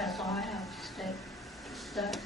That's all I have to state. That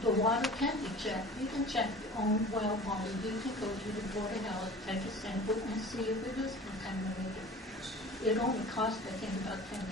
the water can be checked. You can check your own well water. You can go to the Board of Health, take a sample, and see if it is contaminated. It only costs, I think, about $10.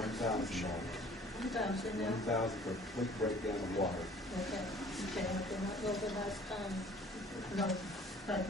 $1,000. $1,000 for a complete breakdown of water. Okay, I did not know the last time. No, but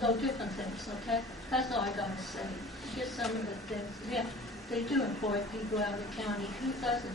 no different things, okay? That's all I got to say. Get some of the things. Yeah, they do employ people out of the county. Who doesn't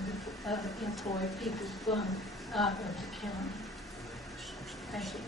employ people from out of the county? Thank you.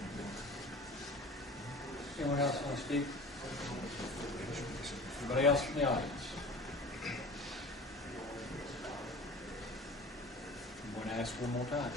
Anyone else want to speak? Anybody else from the audience? I'm going to ask one more time.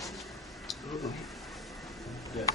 Yes.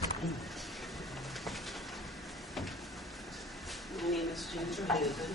My name is Ginger Hansen,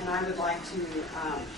and I would like to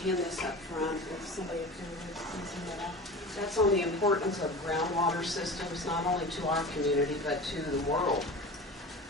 hand this up front if somebody can send that out. That's on the importance of groundwater systems, not only to our community, but to the world.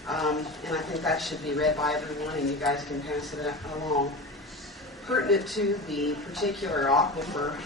And I think that should be read by everyone, and you guys can pass it along. Pertinent to the particular aquifer,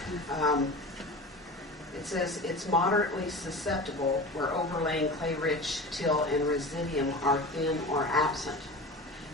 it says it's moderately susceptible where overlaying clay-rich till and residuum are thin or absent.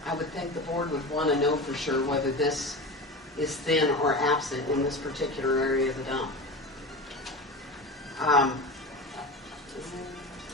I would think the board would want to know for sure whether this is thin or absent in this particular area of the dump.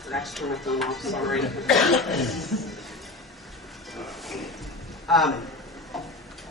Forgot to turn my phone off, sorry.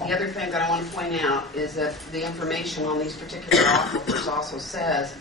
The other thing that I want to point out is that the information on these particular aquifers also says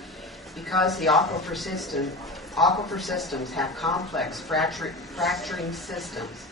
because the aquifer systems have complex fracturing systems,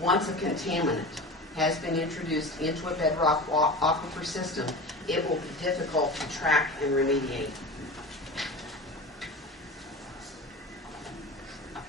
once a contaminant has been introduced into a bedrock aquifer system, it will be difficult to track and remediate.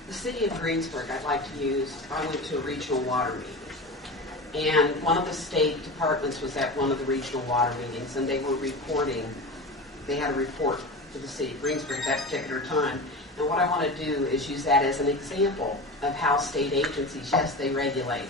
The city of Greensburg, I'd like to use, I went to a regional water meeting, and one of the state departments was at one of the regional water meetings, and they were reporting, they had a report to the city of Greensburg at that particular time. And what I want to do is use that as an example of how state agencies, yes, they regulate.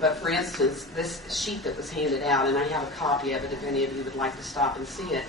But for instance, this sheet that was handed out, and I have a copy of it if any of you would like to stop and see it,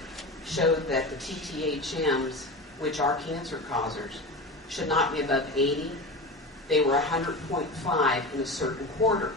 showed that the TTHMs, which are cancer causers, should not be above 80. They were 100.5 in a certain quarter.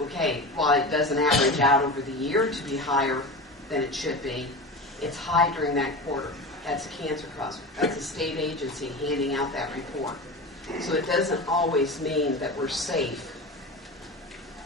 Okay, while it doesn't average out over the year to be higher than it should be, it's high during that quarter. That's a cancer causer. That's a state agency handing out that report. So it doesn't always mean that we're safe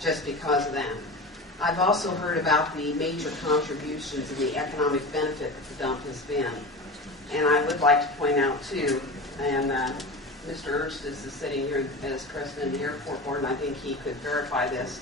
just because of that. I've also heard about the major contributions and the economic benefit that the dump has been. And I would like to point out, too, and Mr. Ernst is sitting here as president of the airport board, and I think he could verify this,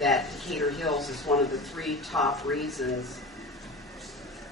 that Decatur Hills is one of the 3 top reasons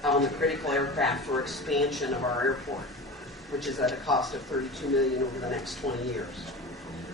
on the critical aircraft for expansion of our airport, which is at a cost of $32 million over the next 20 years.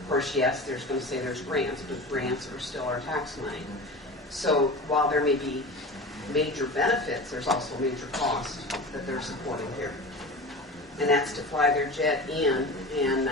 Of course, yes, there's going to say there's grants, but grants are still our tax money. So while there may be major benefits, there's also major costs that they're supporting here. And that's to fly their jet in, and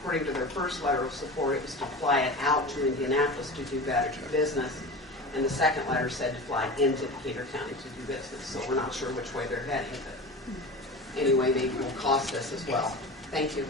according to their first letter of support, it was to fly it out to Indianapolis to do better business. And the second letter said to fly into Decatur County to do business. So we're not sure which way they're heading, but anyway, they will cost us as well. Thank you.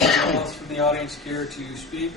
Anyone else from the audience care to speak?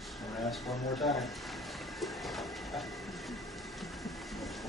I'm going to ask one more time.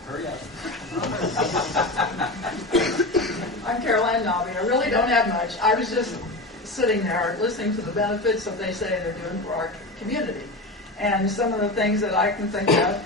Hurry up. I'm Caroline Nobby. I really don't have much. I was just sitting there listening to the benefits that they say they're doing for our community. And some of the things that I can think of,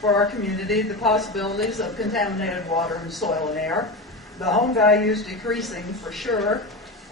for our community, the possibilities of contaminated water and soil and air, the home values decreasing for sure,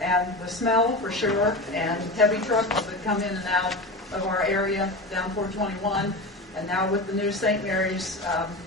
and the smell for sure, and heavy trucks that come in and out of our area down 421. And now with the new St. Mary's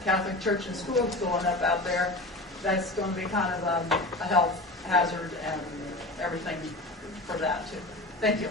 Catholic Church and School going up out there, that's going to be kind of a health hazard and everything for that too. Thank you.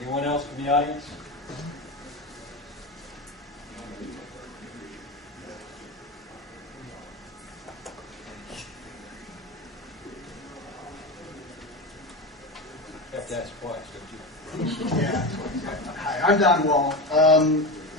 Anyone else from the audience? have to ask twice, don't you? Yeah. Hi, I'm Don Wall.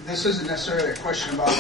This isn't necessarily a question about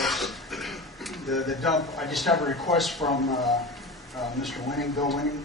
the dump. I just have a request from Mr. Winning, Bill Winning.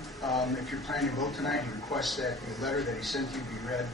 If you're planning to vote tonight, he requests that the letter that he sent you be read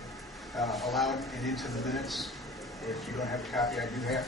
aloud and into the minutes. If you don't have a copy, I do have.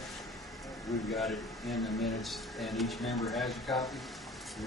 We've got it in the minutes, and each member has a copy.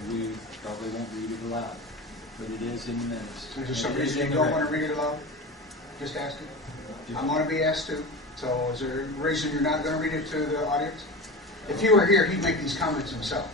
We probably won't read it aloud, but it is in the minutes. So is there some And it is reason in you the don't record. want to read it aloud? Just ask it. I'm going to be asked to. So is there a reason you're not going to read it to the audience? If he were here, he'd make these comments himself.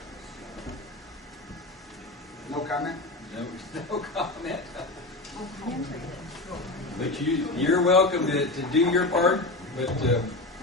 No comment? No comment. But you're welcome to do your part, but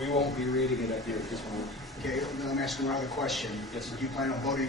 we won't be reading it up here at this moment. Okay, let me ask you one other question. Yes, sir. Do you plan on voting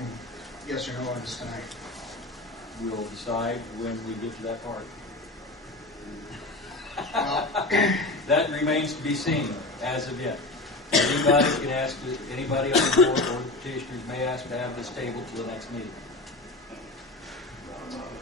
yes or no on this tonight? We'll decide when we get to that part. Well, That remains to be seen as of yet. Anybody can ask, anybody on the board or the petitioners may ask to have this tabled to the next meeting.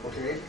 okay.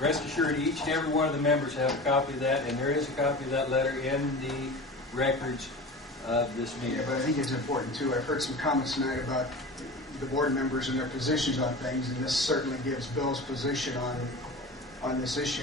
Rest assured, each and every one of the members have a copy of that, and there is a copy of that letter in the records of this meeting. Yeah, but I think it's important too. I've heard some comments tonight about the board members and their positions on things, and this certainly gives Bill's position on this issue.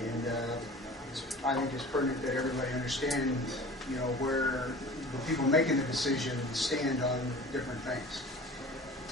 And I think it's pertinent that everybody understand, where the people making the decision stand on different things.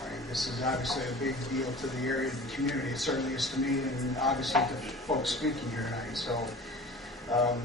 I mean, this is obviously a big deal to the area and the community. It certainly is to me, and obviously to folks speaking here tonight. So we'll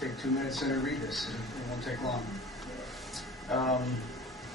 take 2 minutes and read this, and it won't take long.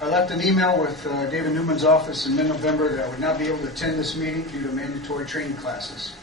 I left an email with David Newman's office in mid-November that I would not be able to attend this meeting due to mandatory training classes.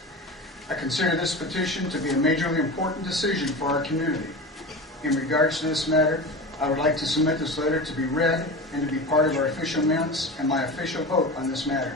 I consider this petition to be a majorly important decision for our community. In regards to this matter, I would like to submit this letter to be read and to be part of our official minutes and my official vote on this matter.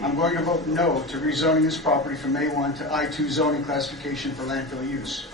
I'm going to vote no to rezoning this property from A1 to I2 zoning classification for landfill use.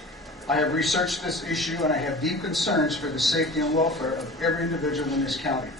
I have researched this issue and I have deep concerns for the safety and welfare of every individual in this county.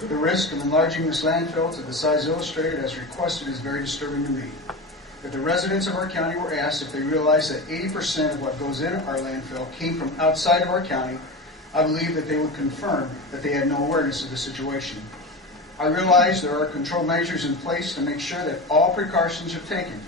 The risk of enlarging this landfill to the size illustrated as requested is very disturbing to me. If the residents of our county were asked if they realize that 80% of what goes in our landfill came from outside of our county, I believe that they would confirm that they had no awareness of the situation. I realize there are control measures in place to make sure that all precautions are taken,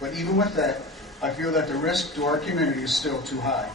but even with that, I feel that the risk to our community is still too high.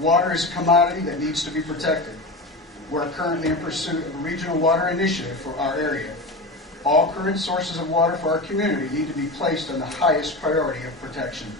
Water is a commodity that needs to be protected. We're currently in pursuit of a regional water initiative for our area. All current sources of water for our community need to be placed on the highest priority of protection.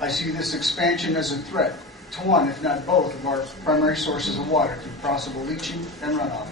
I see this expansion as a threat to one, if not both, of our primary sources of water through possible leaching and runoff.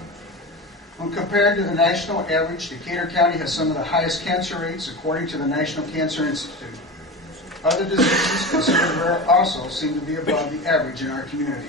When compared to the national average, Decatur County has some of the highest cancer rates according to the National Cancer Institute. Other diseases considered rare also seem to be above the average in our community.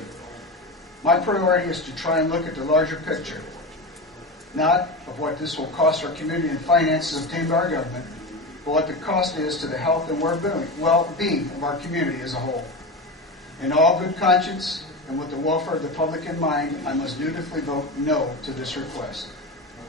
My priority is to try and look at the larger picture, not of what this will cost our community in finances obtained by our government, but what the cost is to the health and well-being of our community as a whole. In all good conscience and with the welfare of the public in mind, I must dutifully vote no to this request.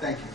Thank you.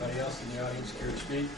Anybody else in the audience care to speak?